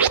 Hey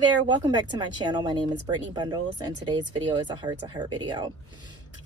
there, welcome back to my channel. My name is Brittney Bundles, and today's video is a heart-to-heart video.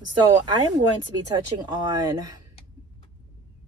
So I am going to be touching on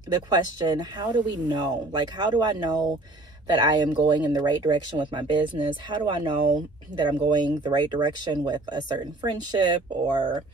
the question, how do we know? Like, how do I know that I am going in the right direction with my business? How do I know that I'm going the right direction with a certain friendship or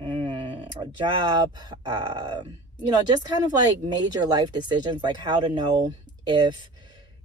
a job? Just kind of like major life decisions, like how to know if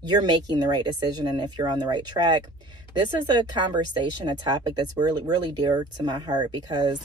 you're making the right decision and if you're on the right track. This is a conversation, a topic that's really, really dear to my heart, because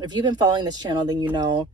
if you've been following this channel, then you know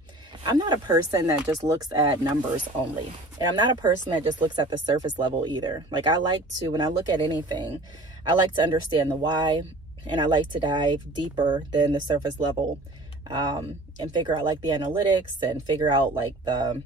I'm not a person that just looks at numbers only. And I'm not a person that just looks at the surface level either. Like, I like to, when I look at anything, I like to understand the why, and I like to dive deeper than the surface level, and figure out like the analytics and figure out like the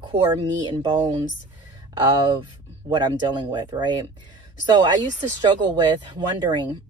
core meat and bones of what I'm dealing with, right? So I used to struggle with wondering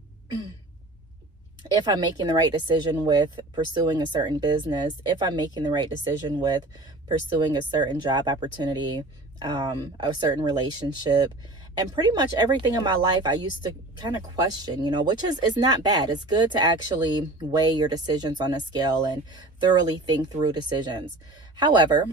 if I'm making the right decision with pursuing a certain business, if I'm making the right decision with pursuing a certain job opportunity, a certain relationship, and pretty much everything in my life I used to kind of question, which is not bad. It's good to actually weigh your decisions on a scale and thoroughly think through decisions. However,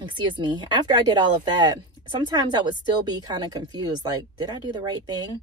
excuse me, after I did all of that, sometimes I would still be kind of confused, like, did I do the right thing?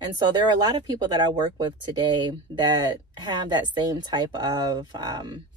And so there are a lot of people that I work with today that have that same type of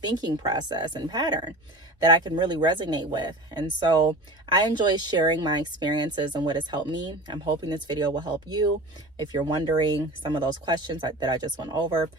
thinking process and pattern that I can really resonate with. And so I enjoy sharing my experiences and what has helped me. I'm hoping this video will help you. If you're wondering some of those questions that I just went over,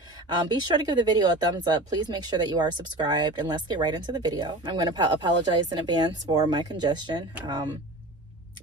be sure to give the video a thumbs up. Please make sure that you are subscribed, and let's get right into the video. I'm going to apologize in advance for my congestion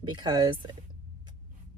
because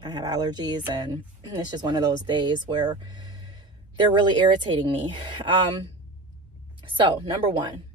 I have allergies, and it's just one of those days where they're really irritating me. So number one,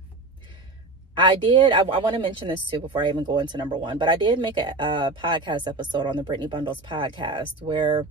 I want to mention this too before I even go into number one, but I did make a podcast episode on the Brittney Bundles podcast where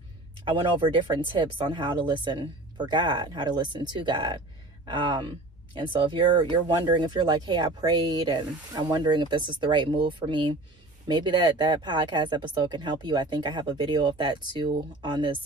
I went over different tips on how to listen for God, how to listen to God. And so if you're wondering, if you're like, hey, I prayed and I'm wondering if this is the right move for me, maybe that podcast episode can help you. I think I have a video of that too on this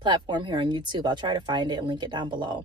platform here on YouTube. I'll try to find it and link it down below.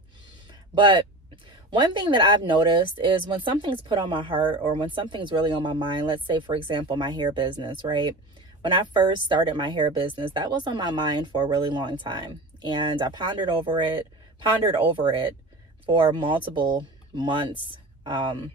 But one thing that I've noticed is when something's put on my heart, or when something's really on my mind, let's say, for example, my hair business, right? When I first started my hair business, that was on my mind for a really long time. And I pondered over it for multiple months. And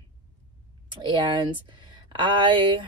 I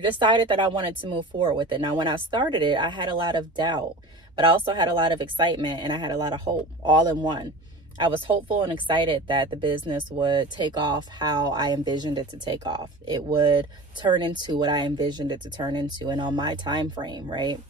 decided that I wanted to move forward with it. Now, when I started it, I had a lot of doubt, but I also had a lot of excitement, and I had a lot of hope all in one. I was hopeful and excited that the business would take off how I envisioned it to take off. It would turn into what I envisioned it to turn into, and on my time frame, right?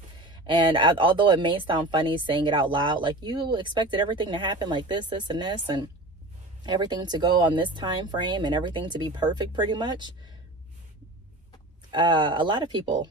And although it may sound funny saying it out loud, like, you expected everything to happen like this, and this, and everything to go on this time frame, and everything to be perfect pretty much. A lot of people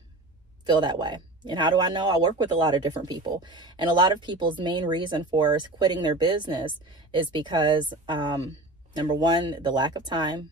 feel that way. And how do I know? I work with a lot of different people, and a lot of people's main reason for quitting their business is because, number one, the lack of time.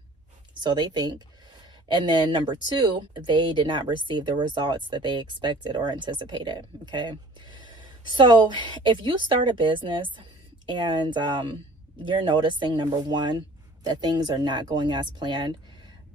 So they think. And then number two, they did not receive the results that they expected or anticipated. Okay. So if you start a business and, you're noticing, number one, that things are not going as planned,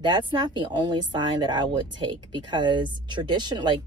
that's not the only sign that I would take, because traditionally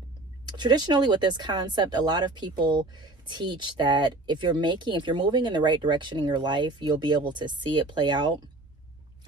with this concept, a lot of people teach that if you're moving in the right direction in your life, you'll be able to see it play out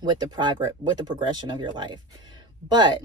with the progression of your life. But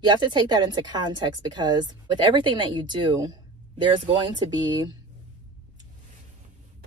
you have to take that into context, because with everything that you do, there's going to be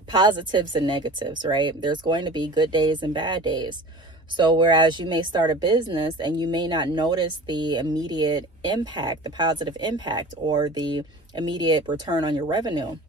positives and negatives, right? There's going to be good days and bad days. So whereas you may start a business and you may not notice the immediate impact, the positive impact, or the immediate return on your revenue,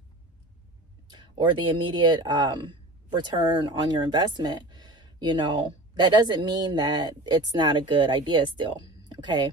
or the immediate return on your investment, that doesn't mean that it's not a good idea still. Okay.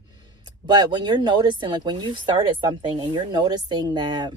But when you're noticing, like when you've started something and you're noticing that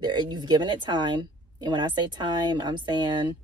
you've given it time, and when I say time, I'm saying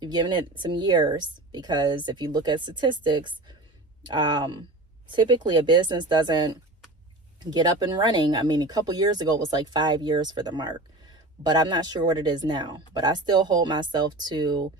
You've given it some years, because if you look at statistics, typically a business doesn't get up and running. I mean, a couple years ago, it was like 5 years for the mark, but I'm not sure what it is now. But I still hold myself to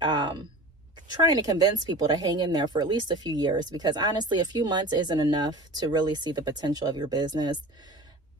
trying to convince people to hang in there for at least a few years, because honestly, a few months isn't enough to really see the potential of your business.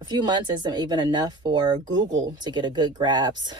A few months isn't even enough for Google to get a good grasp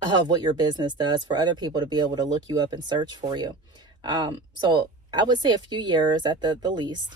of what your business does, for other people to be able to look you up and search for you. So I would say a few years at the least.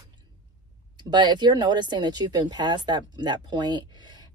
But if you're noticing that you've been past that point,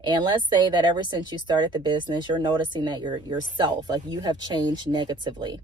and let's say that ever since you started the business, you're noticing that yourself, like you have changed negatively.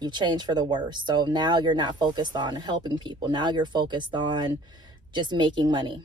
You've changed for the worse. So now you're not focused on helping people. Now you're focused on just making money.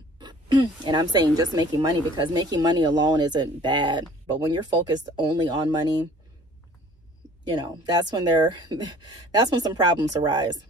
And I'm saying just making money because making money alone isn't bad. But when you're focused only on money, you know, that's when some problems arise.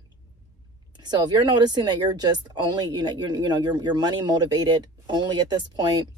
So if you're noticing that you're just only, you're money motivated only at this point,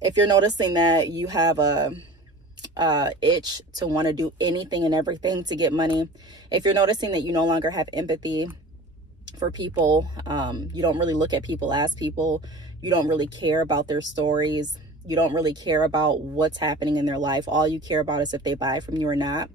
if you're noticing that you have a itch to want to do anything and everything to get money, if you're noticing that you no longer have empathy for people, you don't really look at people as people, you don't really care about their stories, you don't really care about what's happening in their life, all you care about is if they buy from you or not,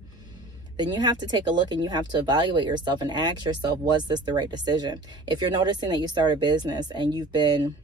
then you have to take a look and you have to evaluate yourself and ask yourself, was this the right decision? If you're noticing that you start a business and you've been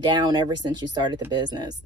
down ever since you started the business,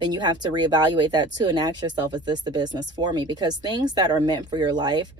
then you have to reevaluate that too and ask yourself, is this the business for me? Because things that are meant for your life,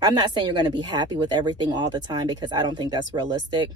I'm not saying you're going to be happy with everything all the time, because I don't think that's realistic.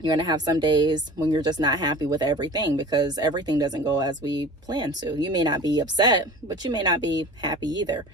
You're going to have some days when you're just not happy with everything, because everything doesn't go as we plan to. You may not be upset, but you may not be happy either.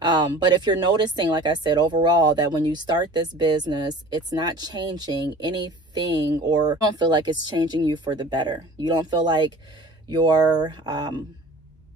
But if you're noticing, like I said, overall, that when you start this business, it's not changing anything, or you don't feel like it's changing you for the better. You don't feel like you're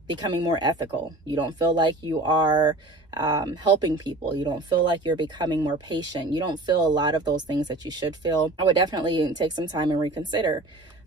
becoming more ethical. You don't feel like you are helping people. You don't feel like you're becoming more patient. You don't feel a lot of those things that you should feel. I would definitely take some time and reconsider.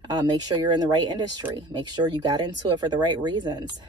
Make sure you're in the right industry. Make sure you got into it for the right reasons.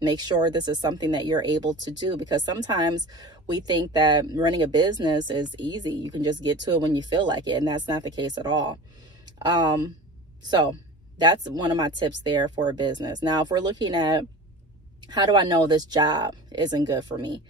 Make sure this is something that you're able to do, because sometimes we think that running a business is easy. You can just get to it when you feel like it, and that's not the case at all. So that's one of my tips there for a business. Now, if we're looking at how do I know this job isn't good for me?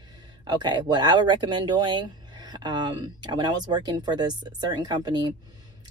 Okay, what I would recommend doing, when I was working for this certain company,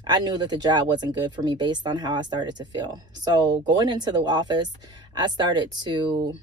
I knew that the job wasn't good for me based on how I started to feel. So going into the office, I started to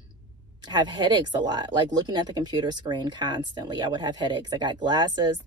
have headaches a lot, like looking at the computer screen constantly. I would have headaches. I got glasses,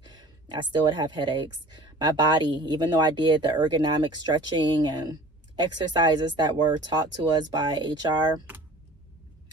I still would have headaches. My body, even though I did the ergonomic stretching and exercises that were taught to us by HR,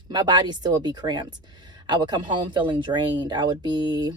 my body still would be cramped. I would come home feeling drained. I would be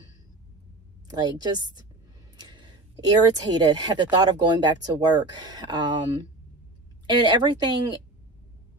like just irritated at the thought of going back to work. And everything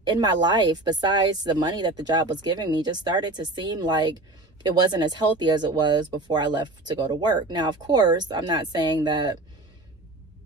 in my life, besides the money that the job was giving me, just started to seem like it wasn't as healthy as it was before I left to go to work. Now, of course, I'm not saying that,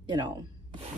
you know,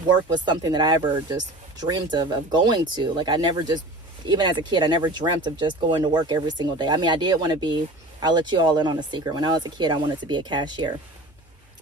work was something that I ever just dreamed of going to. Like I never just, even as a kid, I never dreamt of just going to work every single day. I mean, I did want to be, I'll let you all in on a secret. When I was a kid, I wanted to be a cashier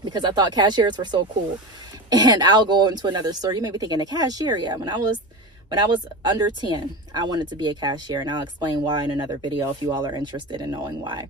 because I thought cashiers were so cool. And I'll go into another store. You may be thinking a cashier. Yeah. When I was under 10, I wanted to be a cashier, and I'll explain why in another video if you all are interested in knowing why.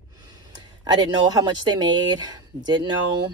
I didn't know how much they made, didn't know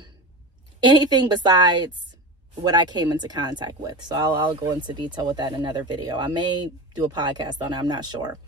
anything besides what I came into contact with. So I'll go into detail with that in another video. I may do a podcast on it, I'm not sure.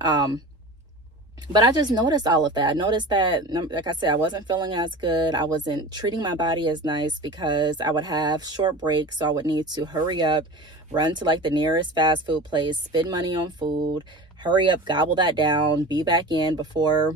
But I just noticed all of that. I noticed that, like I said, I wasn't feeling as good. I wasn't treating my body as nice because I would have short breaks. So I would need to hurry up, run to like the nearest fast food place, spend money on food, hurry up, gobble that down, be back in before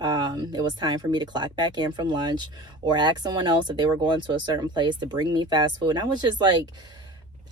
it was time for me to clock back in from lunch, or ask someone else if they were going to a certain place to bring me fast food. And I was just like,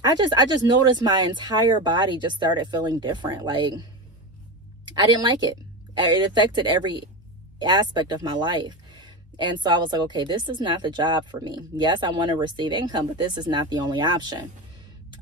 I just noticed my entire body just started feeling different. Like I didn't like it. It affected every aspect of my life. And so I was like, okay, this is not the job for me. Yes, I want to receive income, but this is not the only option.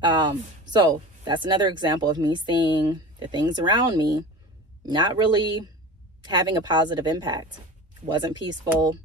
So that's another example of me seeing the things around me not really having a positive impact. wasn't peaceful,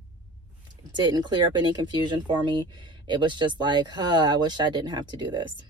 didn't clear up any confusion for me. It was just like, I wish I didn't have to do this.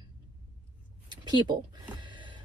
People.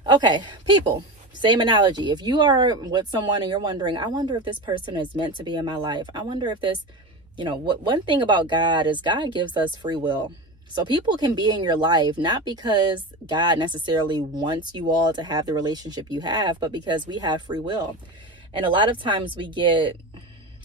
Okay, people. Same analogy. If you are with someone and you're wondering, I wonder if this person is meant to be in my life. I wonder if this, one thing about God is God gives us free will. So people can be in your life, not because God necessarily wants you all to have the relationship you have, but because we have free will. And a lot of times we get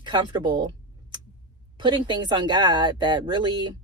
comfortable putting things on God that really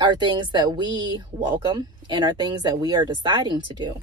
are things that we welcome and are things that we are deciding to do,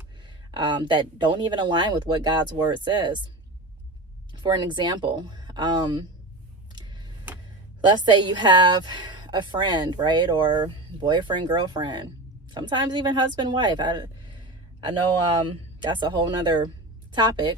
that don't even align with what God's word says. For an example, let's say you have a friend, right? Or boyfriend, girlfriend, sometimes even husband, wife. I know that's a whole nother topic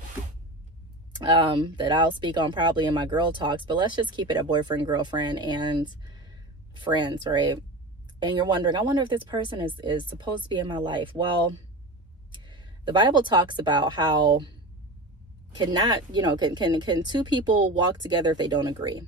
that I'll speak on probably in my girl talks, but let's just keep it a boyfriend, girlfriend, and friends, right? And you're wondering, I wonder if this person is supposed to be in my life. Well, the Bible talks about how can two people walk together if they don't agree?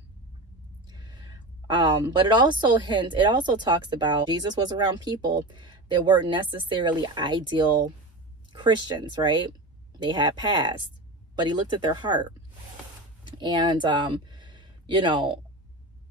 But it also talks about Jesus was around people that weren't necessarily ideal Christians, right? They had past, but he looked at their heart. And,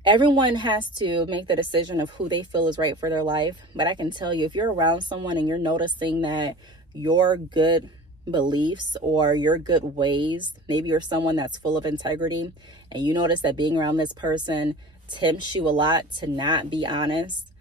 everyone has to make the decision of who they feel is right for their life. But I can tell you, if you're around someone and you're noticing that your good beliefs or your good ways, maybe you're someone that's full of integrity, and you notice that being around this person tempts you a lot to not be honest.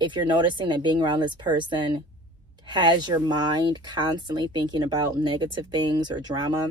If you're noticing that being around this person has your mind constantly thinking about negative things or drama,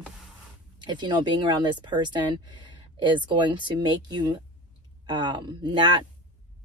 if being around this person is going to make you not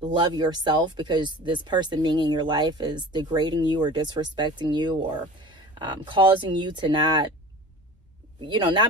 love yourself because this person being in your life is degrading you or disrespecting you or causing you to not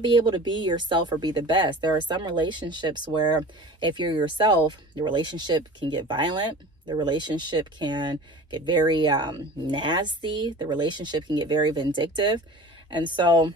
be able to be yourself or be the best. There are some relationships where if you're yourself, the relationship can get violent. The relationship can get very nasty. The relationship can get very vindictive. And so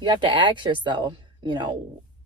you have to ask yourself,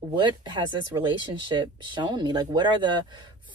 what has this relationship shown me? Like, what are the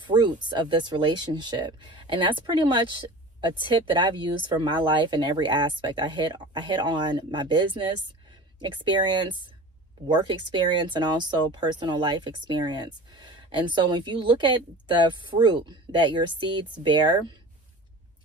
fruits of this relationship? And that's pretty much a tip that I've used for my life in every aspect. I hit on my business experience, work experience, and also personal life experience. And so if you look at the fruit that your seeds bear,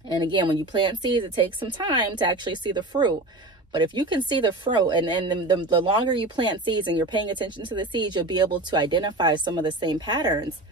and again, when you plant seeds, it takes some time to actually see the fruit. But if you can see the fruit, and the longer you plant seeds and you're paying attention to the seeds, you'll be able to identify some of the same patterns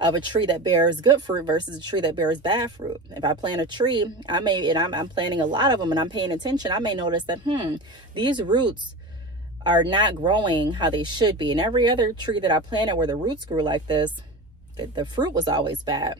of a tree that bears good fruit versus a tree that bears bad fruit. If I plant a tree, I'm planting a lot of them and I'm paying attention, I may notice that, these roots are not growing how they should be. And every other tree that I planted where the roots grew like this, the fruit was always bad.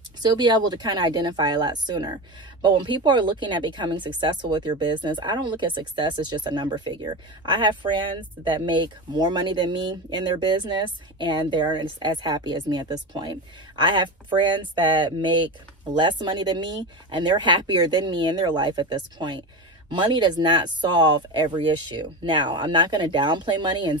So you'll be able to kind of identify a lot sooner. But when people are looking at becoming successful with your business, I don't look at success as just a number figure. I have friends that make more money than me in their business, and they're as happy as me at this point. I have friends that make less money than me, and they're happier than me in their life at this point. Money does not solve every issue. Now, I'm not going to downplay money and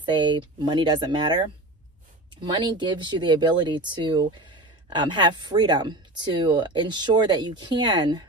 say money doesn't matter. Money gives you the ability to have freedom to ensure that you can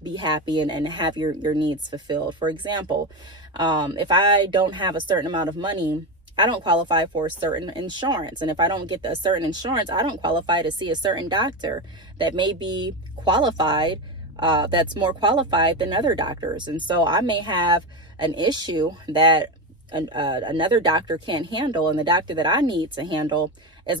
be happy and have your needs fulfilled. For example, if I don't have a certain amount of money, I don't qualify for a certain insurance. And if I don't get a certain insurance, I don't qualify to see a certain doctor that may be qualified, that's more qualified than other doctors. And so I may have an issue that another doctor can't handle, and the doctor that I need to handle is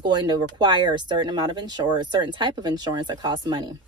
going to require a certain amount of insurance, a certain type of insurance that costs money.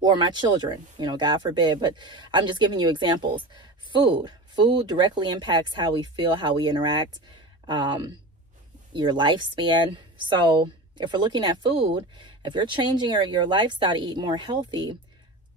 Or my children, God forbid, but I'm just giving you examples. Food directly impacts how we feel, how we interact, your lifespan. So if we're looking at food, if you're changing your lifestyle to eat more healthy,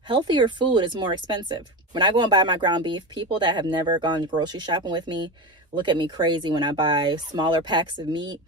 healthier food is more expensive. When I go and buy my ground beef, people that have never gone grocery shopping with me look at me crazy when I buy smaller packs of meat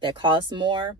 that cost more,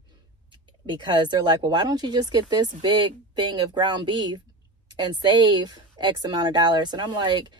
because they're like, well, why don't you just get this big thing of ground beef and save X amount of dollars? And I'm like,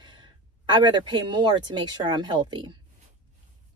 I'd rather pay more to make sure I'm healthy.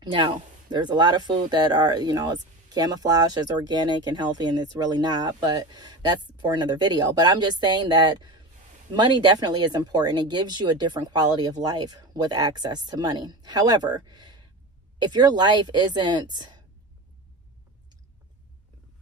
Now, There's a lot of food that are, you know, it's camouflaged as organic and healthy, and it's really not, but that's for another video. But I'm just saying that money definitely is important. It gives you a different quality of life with access to money. However, if your life isn't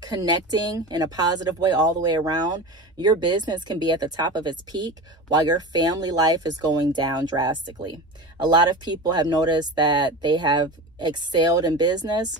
connecting in a positive way all the way around, your business can be at the top of its peak while your family life is going down drastically. A lot of people have noticed that they have excelled in business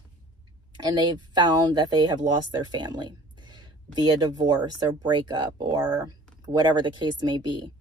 and they've found that they have lost their family via divorce or breakup or whatever the case may be.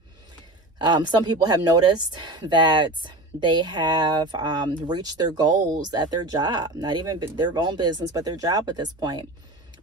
Some people have noticed that they have reached their goals at their job, not even their own business, but their job at this point.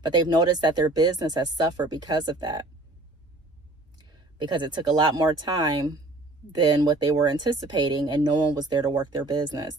But they've noticed that their business has suffered because of that, because it took a lot more time than what they were anticipating, and no one was there to work their business.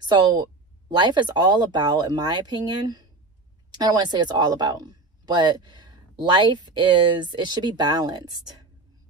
So life is all about, in my opinion, I don't want to say it's all about, but life is, it should be balanced.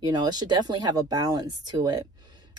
You know, it should definitely have a balance to it.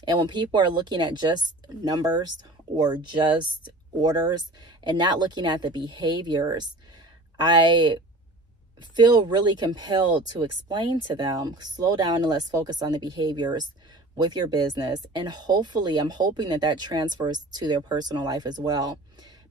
And when people are looking at just numbers or just orders and not looking at the behaviors, I feel really compelled to explain to them, slow down and let's focus on the behaviors with your business. And hopefully, I'm hoping that that transfers to their personal life as well,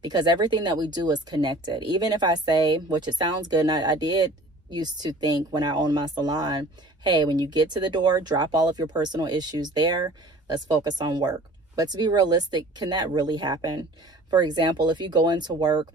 because everything that we do is connected. Even if I say, which it sounds good, and I did used to think when I owned my salon, hey, when you get to the door, drop all of your personal issues there. Let's focus on work. But to be realistic, can that really happen? For example, if you go into work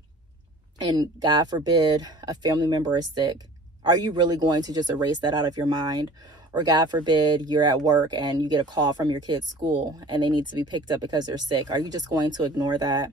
and God forbid a family member is sick, are you really going to just erase that out of your mind? Or God forbid you're at work and you get a call from your kid's school and they need to be picked up because they're sick. Are you just going to ignore that?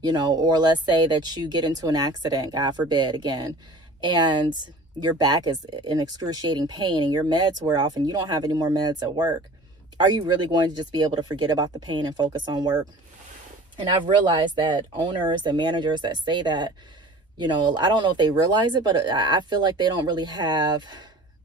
You know, or let's say that you get into an accident, God forbid again, and your back is in excruciating pain and your meds wear off and you don't have any more meds at work. Are you really going to just be able to forget about the pain and focus on work? And I've realized that owners and managers that say that, you know, I don't know if they realize it, but I feel like they don't really have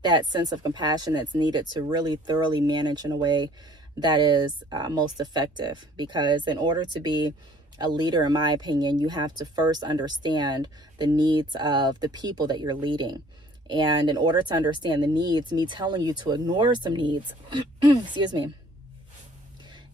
that sense of compassion that's needed to really thoroughly manage in a way that is most effective. Because in order to be a leader, in my opinion, you have to first understand the needs of the people that you're leading. And in order to understand the needs, me telling you to ignore some needs, excuse me,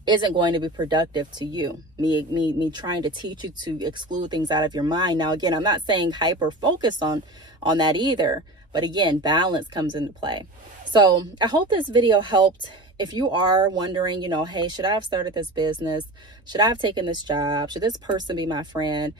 isn't going to be productive to you. Me trying to teach you to exclude things out of your mind. Now, again, I'm not saying hyper focus on that either, but again, balance comes into play. So I hope this video helped. If you are wondering, you know, hey, should I have started this business? Should I have taken this job? Should this person be my friend?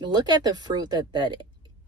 Look at the fruit that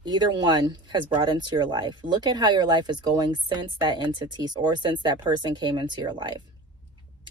either one has brought into your life. Look at how your life is going since that entity or since that person came into your life.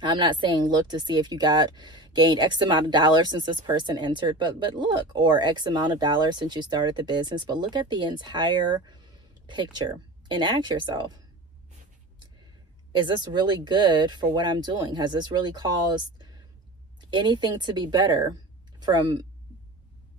I'm not saying look to see if you gained X amount of dollars since this person entered, but look, or X amount of dollars since you started the business, but look at the entire picture and ask yourself, is this really good for what I'm doing? Has this really caused anything to be better from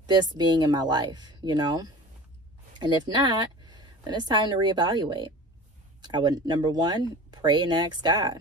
this being in my life, you know? And if not, then it's time to reevaluate. I would, number one, pray and ask God.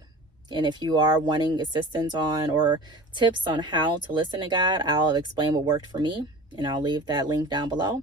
And if you are wanting assistance on or tips on how to listen to God, I'll explain what worked for me, and I'll leave that link down below.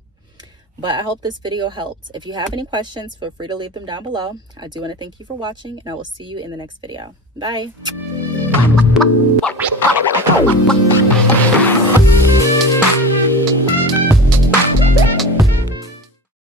But I hope this video helped. If you have any questions, feel free to leave them down below. I do want to thank you for watching, and I will see you in the next video. Bye.